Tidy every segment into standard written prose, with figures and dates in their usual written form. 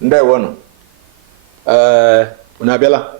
Ndewono. Unabela.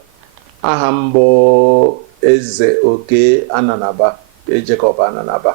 Ahambo Eze O.J. Ananaba, Jacob Ananaba,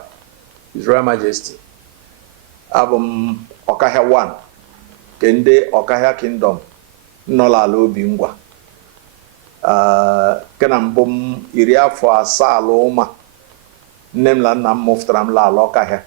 His Royal Majesty. Abum Okahia 1, Kende Okahia Kingdom, Nola Obingwa. Kenambum iria for Saloma, Nemla Nam Moftram La Okahia.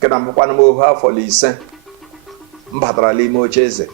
Kenambuanamo for Lisen, Mbatrali Mocheze.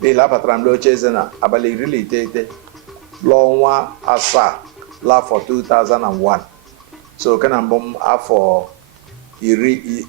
The Lapatram Locheze na Abayi really take Longwa Asa La for 2001. So Kenambum for iri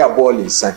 abo lisan.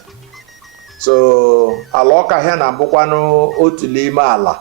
So aloka he na bukwano otulime ala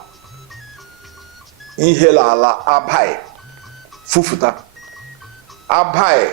ihe la ala Abayi fufuta Abayi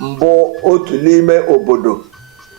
mbo otulime obodo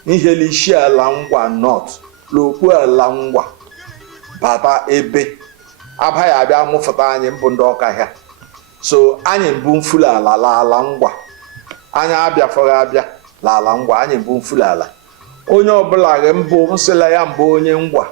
ihe lishi ala Ngwa north Okpuala Ngwa bata ebe Abayi abịa mụfụta anyị mbụ ndị Okahia. So anyị mbụ mfulu ala ala Ngwa anya abịa fọrọ abịa la Ngwa anyị mbụ mfulu ala onye ọbụla gị mbụ nsịla ya mbụ onye Ngwa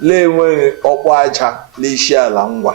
na-enweghị ọkpụ aja n'isi ala Ngwa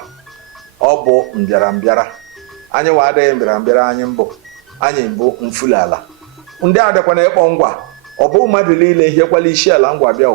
ọ bụ mbịara anyị wa adịghị mbịara anyị mbụ mfulu ala ndị adịkwana ịkpọ Ngwa ọ bụ mmadụ niile ihe kwala isi ala Ngwa bịa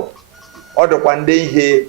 ọ dịkwa ndị ihe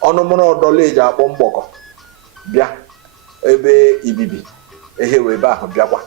ọnụmụrụ ọdọla eji akpọ Mgboko bịa ebe Ibibio ehe wee ebe ahụ bịakwa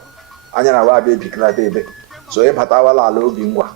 anya na wa bịa ebikilata ebe so ịbatawala ala Obingwa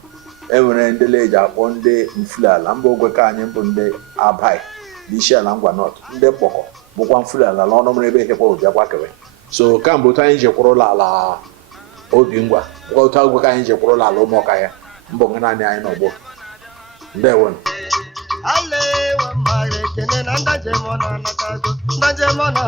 enwere ndị leji akpọ ndị mfulu ala mba ogwe ka anyị mbụ ndị Abayi n'isi ala Ngwa north ndị Mgboko bụkwa mfulu ala n'ọnụmụrụ ebe ehekwa obiakwa kewe so kamgbe otu anyị jekwurụla ala Obingwa otu ogwe ka anyị jekwurụla ala ụmụ Okahia mbụ nga naanị anyị n'ọgbọ ndewo. Ndajemona